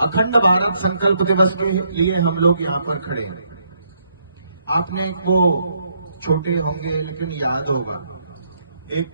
अखंड भारत संकल्प दिवस के लिए हम लोग यहाँ पर खड़े हैं। आपने एक वो छोटे होंगे लेकिन याद होगा, एक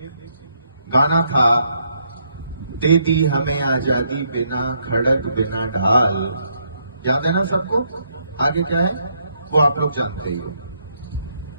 गाना था, दे दी हमें आजादी बिना खड़क बिना ढाल। याद है ना सबको? आगे क्या है वो आप लोग जानते ही हो।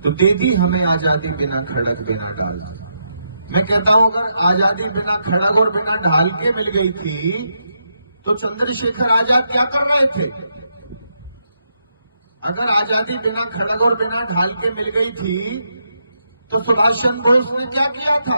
तो दे दी हमें आजादी बिना खड़क बिना ढाल। मैं कहता हूं अगर आजादी बिना खड़क और बिना ढाल के मिल गई थी तो चंद्रशेखर आजाद क्या कर रहे थे? अगर आजादी बिना खड़ग और बिना ढाल के मिल गई थी तो सुभाष चंद्र बोस ने क्या किया था?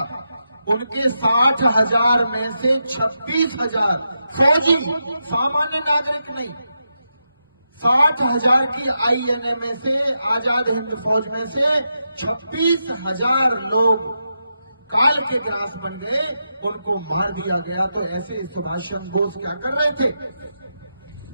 उनके 60,000 में से 26,000 फौजी, सामान्य नागरिक नहीं, 60,000 की आईएनए में से, आजाद हिंद फौज में से 26,000 लोग काल के ग्रास बन गए, उनको मार दिया गया। तो ऐसे सुभाष चंद्र बोस क्या कर रहे थे?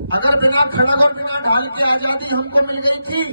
अगर बिना खड़ग और बिना ढाल की आजादी हमको मिल गई थी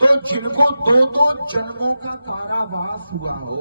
तो जिनको 2-2 जन्मों का कारावास हुआ हो,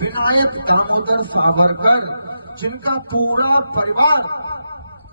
विनायक दामोदर सावरकर, जिनका पूरा परिवार,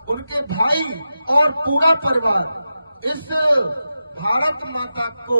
उनके भाई और पूरा परिवार इस भारत माता को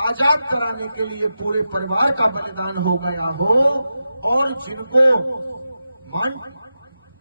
आजाद कराने के लिए पूरे परिवार का बलिदान हो गया हो, और जिनको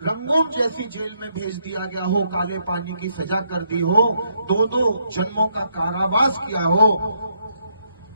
रंगून जैसी जेल में भेज दिया गया हो, काले पानी की सजा कर दी हो, 2-2 जन्मों का कारावास किया हो,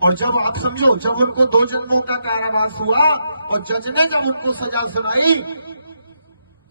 और जब आप समझो जब उनको 2 जन्मों का कारावास हुआ और जज ने जब उनको सजा सुनाई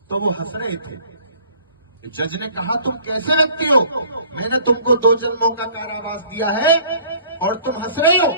तो वो हंस रहे थे। जज ने कहा तुम कैसे व्यक्ति हो, मैंने तुमको 2 जन्मों का कारावास दिया है और तुम हंस रहे हो?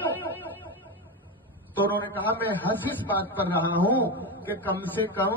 तो उन्होंने कहा मैं हंस इस बात पर रहा हूं कि कम से कम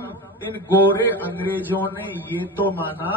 इन गोरे अंग्रेजों ने ये तो माना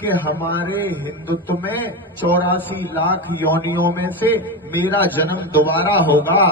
कि हमारे हिंदुत्व में 84 लाख योनियों में से मेरा जन्म दोबारा होगा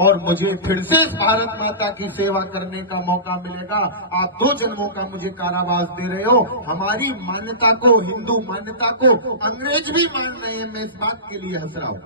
और मुझे फिर से इस भारत माता की सेवा करने का मौका मिलेगा। आप 2 जन्मों का मुझे कारावास दे रहे हो। हमारी मान्यता को, हिंदू मान्यता को अंग्रेज भी मान रहे हैं। मैं इस बात के लिए हंस रहा हूं।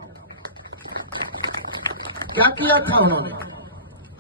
क्या किया था उन्होंने?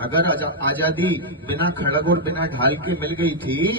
अगर आजादी बिना खड़ग और बिना ढाल के मिल गई थी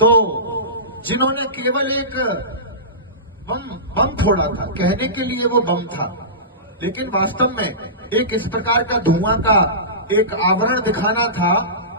तो जिन्होंने केवल एक बम फोड़ा था, कहने के लिए वो बम था, लेकिन वास्तव में एक इस प्रकार का धुआं का एक आवरण दिखाना था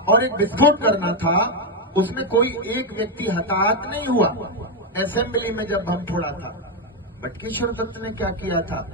और एक विस्फोट करना था, उसमें कोई एक व्यक्ति हताहत नहीं हुआ। असेंबली में जब बम फोड़ा था, बटुकेश्वर दत्त ने क्या किया था?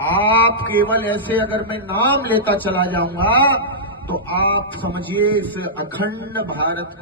आप केवल ऐसे अगर मैं नाम लेता चला जाऊंगा तो आप समझिए इस अखंड भारत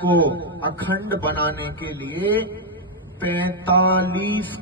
को अखंड बनाने के लिए 45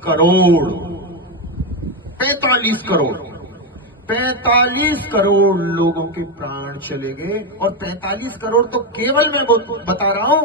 करोड़ लोगों के प्राण चले गए। और 45 करोड़ तो केवल मैं बता रहा हूं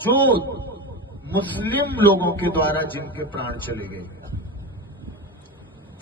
जो मुस्लिम लोगों के द्वारा जिनके प्राण चले गए।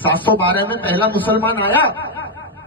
712 में पहला मुसलमान आया,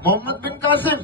मोहम्मद बिन कासिम।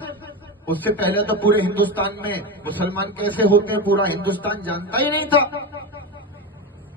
उससे पहले तो पूरे हिंदुस्तान में मुसलमान कैसे होते हैं पूरा हिंदुस्तान जानता ही नहीं था।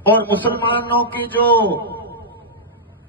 और मुसलमानों के जो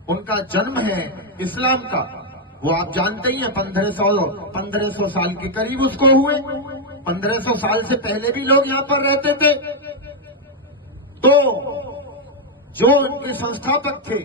उनका जन्म है इस्लाम का, वो आप जानते ही हैं, 1500 साल के करीब उसको हुए। 1500 साल से पहले भी लोग यहां पर रहते थे। तो जो उनके संस्थापक थे,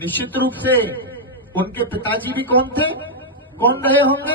निश्चित रूप से उनके पिताजी भी कौन थे? कौन रहे होंगे?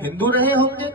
हिंदू रहे होंगे।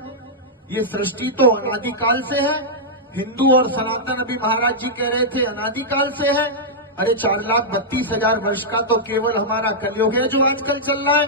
ये सृष्टि तो अनादिकाल से है। हिंदू और सनातन, अभी महाराज जी कह रहे थे, अनादिकाल से है। अरे 4,32,000 वर्ष का तो केवल हमारा कलयुग है जो आजकल चल रहा है।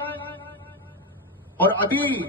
और अभी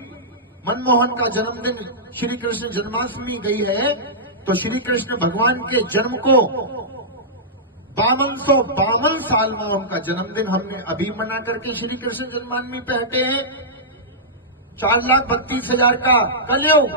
मनमोहन का जन्मदिन श्री कृष्ण जन्माष्टमी गई है, तो श्री कृष्ण भगवान के जन्म को 5252 साल में उनका जन्मदिन हमने अभी मना करके श्री कृष्ण जन्माष्टमी पे हटे हैं। 4,32,000 का कलयुग,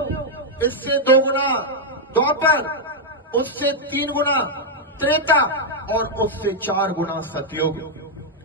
इससे 2 गुना द्वापर, उससे 3 गुना त्रेता और उससे 4 गुना सतयुग,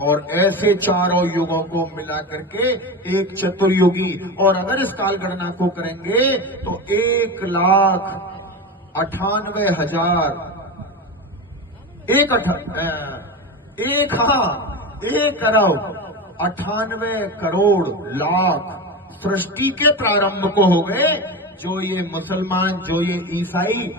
और ऐसे चारों युगों को मिला करके एक चतुर्युगी। और अगर इस काल गणना को करेंगे तो 1,98 करोड़ लाख सृष्टि के प्रारंभ को हो गए जो ये मुसलमान, जो ये ईसाई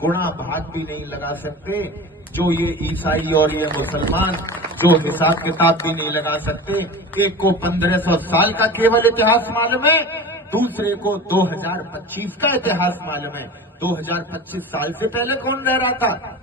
गुणा भाग भी नहीं लगा सकते, जो ये ईसाई और ये मुसलमान जो हिसाब किताब भी नहीं लगा सकते। एक को 1500 साल का केवल इतिहास मालूम है, दूसरे को 2025 का इतिहास मालूम है। 2025 साल से पहले कौन रह रहा था?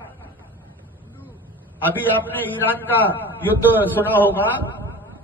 अभी आपने ईरान का युद्ध सुना होगा,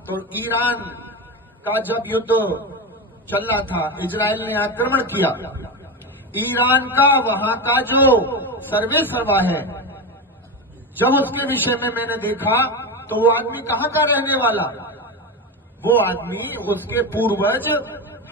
तो ईरान का जब युद्ध चल रहा था, इजराइल ने आक्रमण किया, ईरान का वहां का जो सर्वे सर्वा है, जब उसके विषय में मैंने देखा तो वो आदमी कहाँ का रहने वाला? वो आदमी, उसके पूर्वज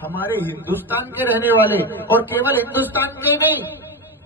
हमारे हिंदुस्तान के रहने वाले, और केवल हिंदुस्तान के नहीं,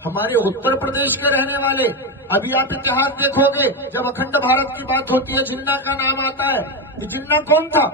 हमारे उत्तर प्रदेश के रहने वाले। अभी आप इतिहास देखोगे, जब अखंड भारत की बात होती है, जिन्ना का नाम आता है। तो जिन्ना कौन था?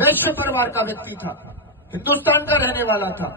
वैश्य परिवार का व्यक्ति था, हिंदुस्तान का रहने वाला था,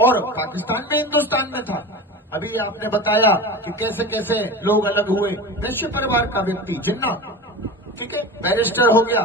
और पाकिस्तान में हिंदुस्तान में था। अभी आपने बताया कि कैसे कैसे लोग अलग हुए। वैश्य परिवार का व्यक्ति जिन्ना, ठीक है, बैरिस्टर हो गया,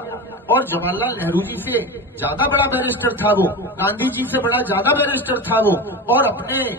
और जवाहरलाल नेहरू जी से ज्यादा बड़ा बैरिस्टर था वो, गांधी जी से बड़ा ज्यादा बैरिस्टर था वो, और अपने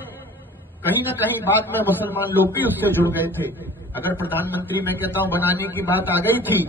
कहीं ना कहीं बाद में मुसलमान लोग भी उससे जुड़ गए थे। अगर प्रधानमंत्री मैं कहता हूं बनाने की बात आ गई थी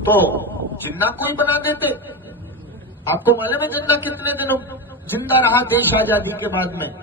तो जिन्ना को ही बना देते। आपको मालूम है जिन्ना कितने दिनों जिंदा रहा देश आजादी के बाद में?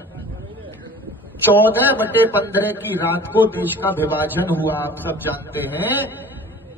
14/15 की रात को देश का विभाजन हुआ, आप सब जानते हैं।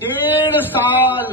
1.5 साल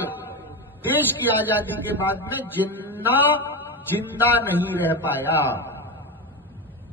देश की आजादी के बाद में जिन्ना जिंदा नहीं रह पाया,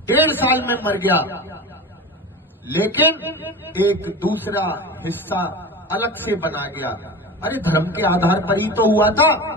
1.5 साल में मर गया। लेकिन एक दूसरा हिस्सा अलग से बना गया। अरे धर्म के आधार पर ही तो हुआ था।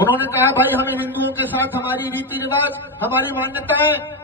उन्होंने कहा भाई हमें हिंदुओं के साथ हमारी रीति रिवाज, हमारी मान्यताएं,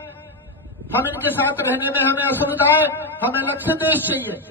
हम इनके साथ रहने में हमें असुविधा है, हमें अलग से देश चाहिए।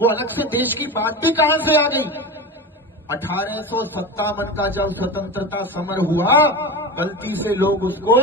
वो अलग से देश की बात भी कहां से आ गई? 1857 का जब स्वतंत्रता समर हुआ, गलती से लोग उसको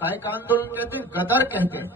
काय का आंदोलन कहते हैं, गदर कहते हैं।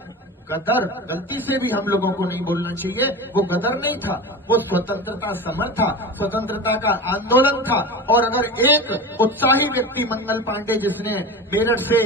गदर गलती से भी हम लोगों को नहीं बोलना चाहिए, वो गदर नहीं था, वो स्वतंत्रता समर था, स्वतंत्रता का आंदोलन था। और अगर एक उत्साही व्यक्ति मंगल पांडे जिसने मेरठ से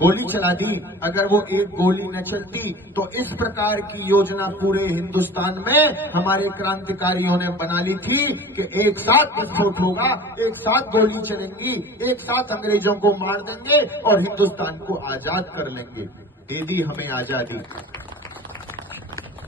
गोली चला दी, अगर वो एक गोली न चलती तो इस प्रकार की योजना पूरे हिंदुस्तान में हमारे क्रांतिकारियों ने बना ली थी कि एक साथ विस्फोट होगा, एक साथ गोली चलेंगी, एक साथ अंग्रेजों को मार देंगे और हिंदुस्तान को आजाद कर लेंगे। दे दी हमें आजादी,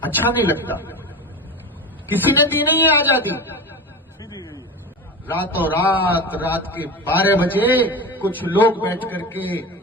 अच्छा नहीं लगता? किसी ने दी नहीं है आजादी। रातों रात के 12 बजे कुछ लोग बैठ करके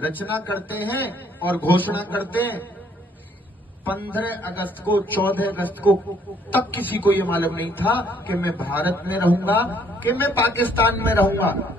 रचना करते हैं और घोषणा करते हैं। 15 अगस्त को, 14 अगस्त को तक किसी को ये मालूम नहीं था कि मैं भारत में रहूंगा कि मैं पाकिस्तान में रहूंगा।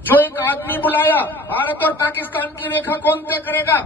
जो एक आदमी बुलाया, भारत और पाकिस्तान की रेखा कौन तय करेगा?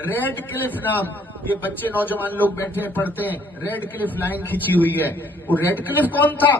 रेड क्लिफ नाम, ये बच्चे नौजवान लोग बैठे पढ़ते हैं, रेड क्लिफ लाइन खींची हुई है। वो रेड क्लिफ कौन था?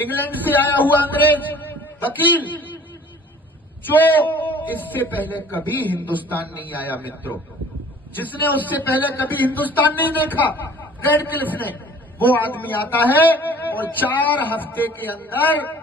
इंग्लैंड से आया हुआ अंग्रेज वकील, जो इससे पहले कभी हिंदुस्तान नहीं आया मित्रों, जिसने उससे पहले कभी हिंदुस्तान नहीं देखा, रेड क्लिफ ने। वो आदमी आता है और 4 हफ्ते के अंदर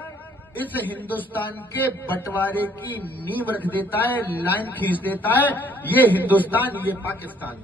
इस हिंदुस्तान के बंटवारे की नींव रख देता है, लाइन खींच देता है। ये हिंदुस्तान, ये पाकिस्तान।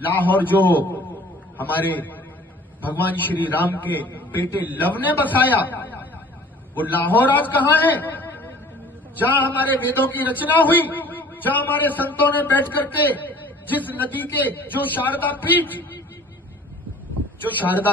लाहौर जो हमारे भगवान श्री राम के बेटे लव ने बसाया, वो लाहौर आज कहां है? जहां हमारे वेदों की रचना हुई, जहां हमारे संतों ने बैठ करके जिस नदी के, जो शारदा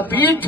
पीठ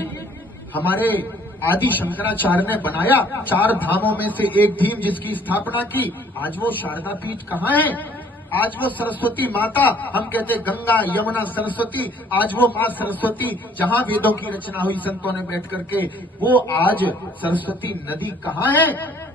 हमारे आदि शंकराचार्य ने बनाया, 4 धामों में से एक धीम जिसकी स्थापना की, आज वो शारदा पीठ कहां है? आज वो सरस्वती माता, हम कहते गंगा यमुना सरस्वती, आज वो मां सरस्वती जहां वेदों की रचना हुई संतों ने बैठ करके, वो आज सरस्वती नदी कहां है?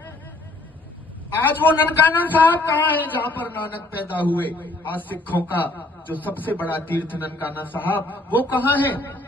आज वो ननकाना साहब कहां है जहां पर नानक पैदा हुए? आज सिखों का जो सबसे बड़ा तीर्थ ननकाना साहब, वो कहां है?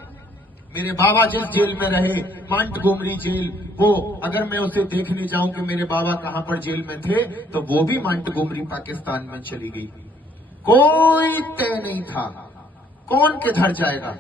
मेरे बाबा जिस जेल में रहे, मांटगोमरी जेल, वो अगर मैं उसे देखने जाऊं कि मेरे बाबा कहां पर जेल में थे, तो वो भी मांटगोमरी पाकिस्तान में चली गई। कोई तय नहीं था कौन किधर जाएगा।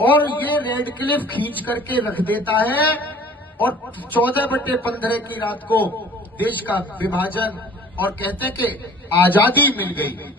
और ये रेड क्लिफ खींच करके रख देता है, और 14/15 की रात को देश का विभाजन और कहते कि आजादी मिल गई।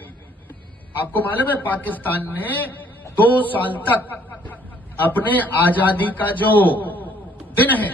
आपको मालूम है पाकिस्तान ने 2 साल तक अपने आजादी का जो दिन है,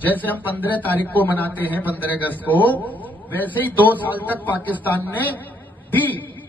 जैसे हम 15 तारीख को मनाते हैं 15 अगस्त को, वैसे ही 2 साल तक पाकिस्तान ने भी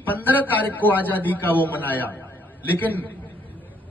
15 तारीख को आजादी का वो मनाया। लेकिन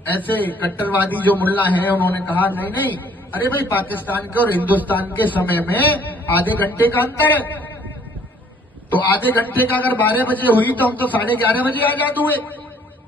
ऐसे कट्टरवादी जो मुल्ला हैं उन्होंने कहा नहीं नहीं, अरे भाई पाकिस्तान के और हिंदुस्तान के समय में आधे घंटे का अंतर है, तो आधे घंटे का अगर 12 बजे हुई तो हम तो 11:30 बजे आजाद हुए,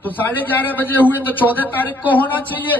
तो 11:30 बजे हुए तो 14 तारीख को होना चाहिए,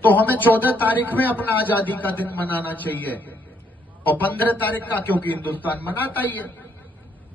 तो हमें 14 तारीख में अपना आजादी का दिन मनाना चाहिए और 15 तारीख का, क्योंकि हिंदुस्तान मनाता ही है।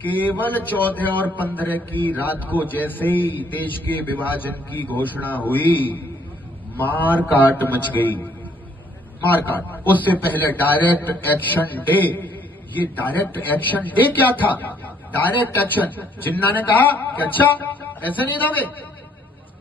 केवल 14 और 15 की रात को जैसे ही देश के विभाजन की घोषणा हुई, मार काट मच गई, मार काट। उससे पहले डायरेक्ट एक्शन डे। ये डायरेक्ट एक्शन डे क्या था? Direct action. जिन्ना ने कहा कि अच्छा ऐसे नहीं दोगे,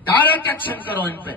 डायरेक्ट एक्शन करो इन पे।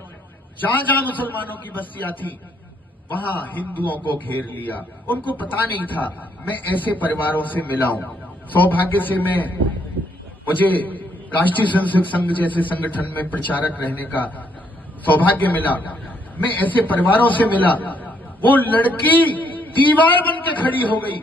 जहां जहां मुसलमानों की बस्तियां थी वहां हिंदुओं को घेर लिया। उनको पता नहीं था। मैं ऐसे परिवारों से मिला हूं, सौभाग्य से मुझे राष्ट्रीय स्वयंसेवक संघ जैसे संगठन में प्रचारक रहने का सौभाग्य मिला। मैं ऐसे परिवारों से मिला, वो लड़की दीवार बन के खड़ी हो गई।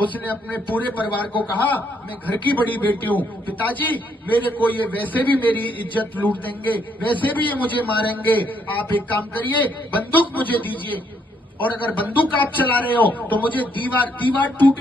उसने अपने पूरे परिवार को कहा, मैं घर की बड़ी बेटी हूं, पिताजी मेरे को ये वैसे भी मेरी इज्जत लूट देंगे, वैसे भी ये मुझे मारेंगे, आप एक काम करिए बंदूक मुझे दीजिए, और अगर बंदूक आप चला रहे हो तो मुझे दीवार टूट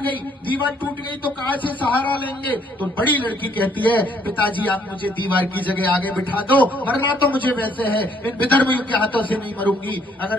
गई तो कहां से सहारा लेंगे? तो बड़ी लड़की कहती है, पिताजी आप मुझे दीवार की जगह आगे बिठा दो, मरना तो मुझे वैसे है, इन विधर्मियों के हाथों से नहीं मरूंगी, अगर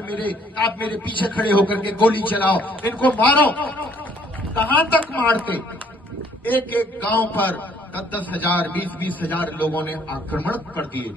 आप मेरे पीछे खड़े होकर के गोली चलाओ, इनको मारो। कहां तक मारते? एक एक गांव पर 10,000 20,000 लोगों ने आक्रमण कर दिए।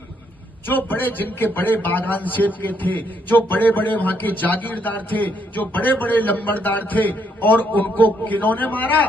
जो जिनके बड़े बागान सेब के थे, जो बड़े बड़े वहां के जागीरदार थे, जो बड़े बड़े लंबरदार थे, और उनको किन्होंने मारा?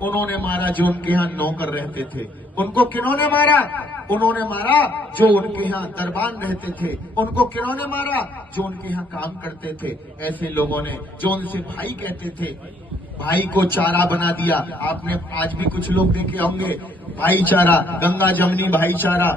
उन्होंने मारा जो उनके यहाँ नौकर रहते थे। उनको किन्होंने मारा? उन्होंने मारा जो उनके यहाँ दरबान रहते थे। उनको किन्होंने मारा? जो उनके यहाँ काम करते थे। ऐसे लोगों ने जो उनसे भाई कहते थे, भाई को चारा बना दिया। आपने आज भी कुछ लोग देखे होंगे, भाईचारा, गंगा जमनी भाईचारा।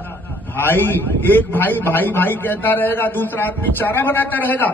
एक भाई कहता रहेगा, दूसरा आदमी चारा बनाता रहेगा।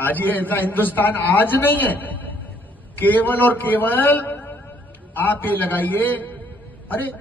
आज ये ऐसा हिंदुस्तान आज नहीं है। केवल और केवल आप ये लगाइए, अरे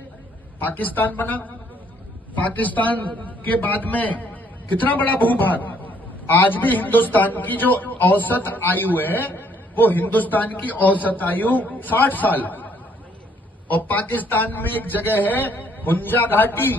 पाकिस्तान बना, पाकिस्तान के बाद में कितना बड़ा भूभाग। आज भी हिंदुस्तान की जो औसत आयु है वो हिंदुस्तान की औसत आयु 60 साल, और पाकिस्तान में एक जगह है हुंजा घाटी,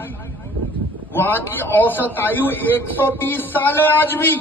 वहां की औसत आयु 120 साल है आज भी।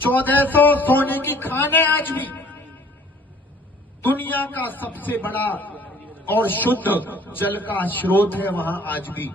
1400 सोने की खान है आज भी। दुनिया का सबसे बड़ा और शुद्ध जल का स्रोत है वहां आज भी।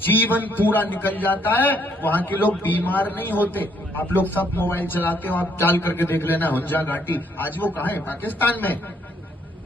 जीवन पूरा निकल जाता है, वहां के लोग बीमार नहीं होते। आप लोग सब मोबाइल चलाते हो, आप डाल करके देख लेना हुंजा घाटी, आज वो कहां है? पाकिस्तान में।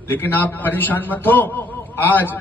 लेकिन आप परेशान मत हो, आज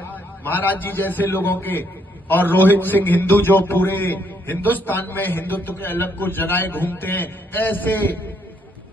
महाराज जी जैसे लोगों के और रोहित सिंह हिंदू जो पूरे हिंदुस्तान में हिंदुत्व के अलग को जगाए घूमते हैं, ऐसे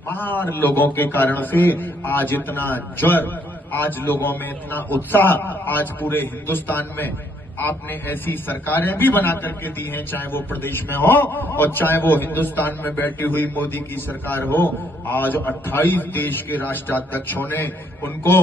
महान लोगों के कारण से आज इतना ज्वर, आज लोगों में इतना उत्साह, आज पूरे हिंदुस्तान में आपने ऐसी सरकारें भी बना करके दी हैं, चाहे वो प्रदेश में हो और चाहे वो हिंदुस्तान में बैठी हुई मोदी की सरकार हो। आज 28 देश के राष्ट्राध्यक्षों ने उनको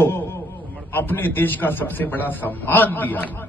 अपने देश का सबसे बड़ा सम्मान दिया।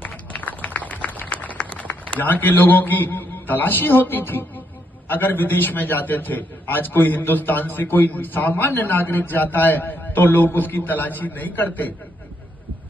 यहाँ के लोगों की तलाशी होती थी अगर विदेश में जाते थे। आज कोई हिंदुस्तान से कोई सामान्य नागरिक जाता है तो लोग उसकी तलाशी नहीं करते,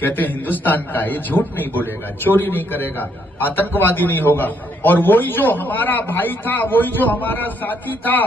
कहते हिंदुस्तान का, ये झूठ नहीं बोलेगा, चोरी नहीं करेगा, आतंकवादी नहीं होगा। और वही जो हमारा भाई था, वही जो हमारा साथी था,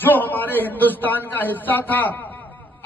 जो हमारे हिंदुस्तान का हिस्सा था,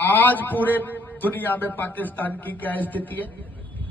आज पूरे दुनिया में पाकिस्तान की क्या स्थिति है?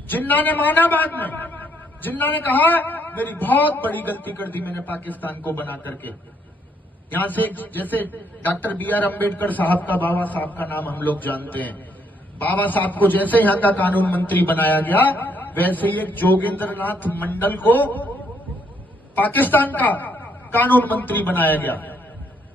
जिन्ना ने माना बाद में, जिन्ना ने कहा मेरी बहुत बड़ी गलती कर दी मैंने पाकिस्तान को बना करके। यहां से जैसे डॉक्टर BR अम्बेडकर साहब का, बाबा साहब का नाम हम लोग जानते हैं। बाबा साहब को जैसे यहाँ का कानून मंत्री बनाया गया, वैसे ही एक जोगेंद्रनाथ मंडल को पाकिस्तान का कानून मंत्री बनाया गया।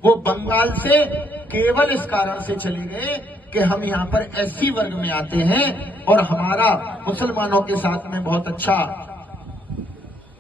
वो बंगाल से केवल इस कारण से चले गए कि हम यहाँ पर एससी वर्ग में आते हैं और हमारा मुसलमानों के साथ में बहुत अच्छा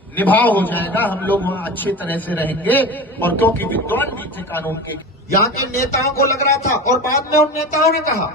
निभाव हो जाएगा, हम लोग वहां अच्छी तरह से रहेंगे। और क्योंकि विद्वान भी थे कानून के, यहाँ के नेताओं को लग रहा था। और बाद में उन नेताओं ने कहा,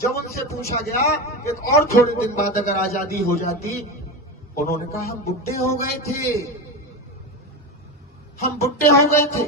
जब उनसे पूछा गया एक और थोड़े दिन बाद अगर आजादी हो जाती, उन्होंने कहा हम बुढ़े हो गए थे, हम बुढ़े हो गए थे,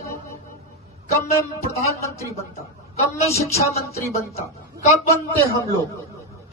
कब मैं प्रधानमंत्री बनता, कब मैं शिक्षा मंत्री बनता, कब बनते हम लोग,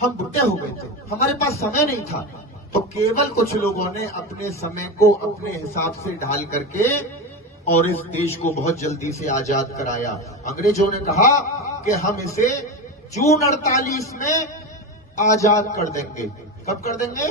हम बुढ़े हो गए थे, हमारे पास समय नहीं था। तो केवल कुछ लोगों ने अपने समय को अपने हिसाब से ढाल करके और इस देश को बहुत जल्दी से आजाद कराया। अंग्रेजों ने कहा कि हम इसे जून 48 में आजाद कर देंगे। कब कर देंगे?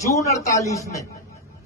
जून 48 में।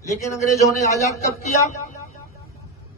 लेकिन अंग्रेजों ने आजाद कब किया?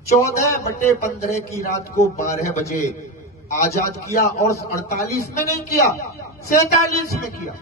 14/15 की रात को 12 बजे आजाद किया। और 48 में नहीं किया, 47 में किया।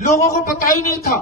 लोगों को पता ही नहीं था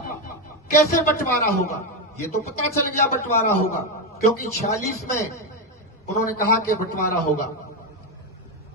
कैसे बंटवारा होगा। ये तो पता चल गया बंटवारा होगा, क्योंकि 46 में उन्होंने कहा कि बंटवारा होगा।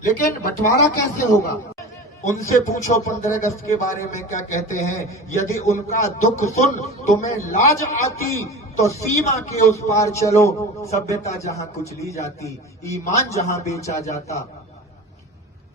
लेकिन बंटवारा कैसे होगा? उनसे पूछो 15 अगस्त के बारे में क्या कहते हैं। यदि उनका दुख सुन तुम्हें लाज आती, तो सीमा के उस पार चलो, सभ्यता जहां कुचली जाती, ईमान जहां बेचा जाता,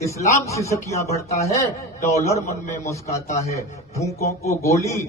इस्लाम से सकियां बढ़ता है, डॉलर मन में मुस्काता है। भूखों को गोली,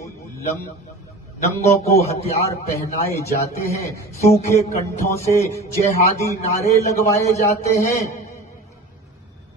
नंगों को हथियार पहनाए जाते हैं, सूखे कंठों से जिहादी नारे लगवाए जाते हैं।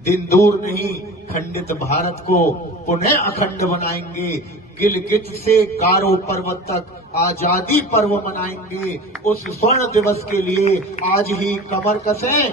दिन दूर नहीं, खंडित भारत को पुनः अखंड बनाएंगे। गिलगित से गारो पर्वत तक आजादी पर्व मनाएंगे। उस स्वर्ण दिवस के लिए आज ही कमर कसें,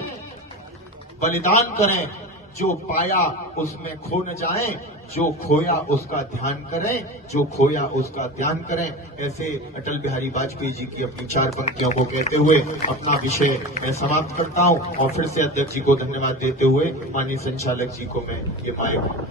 बलिदान करें। जो पाया उसमें खो न जाएं, जो खोया उसका ध्यान करें, जो खोया उसका ध्यान करें। ऐसे अटल बिहारी वाजपेयी जी की अपनी 4 पंक्तियों को कहते हुए अपना विषय मैं समाप्त करता हूं और फिर से अध्यक्ष जी को धन्यवाद देते हुए माननीय संचालक जी को मैं ये माइक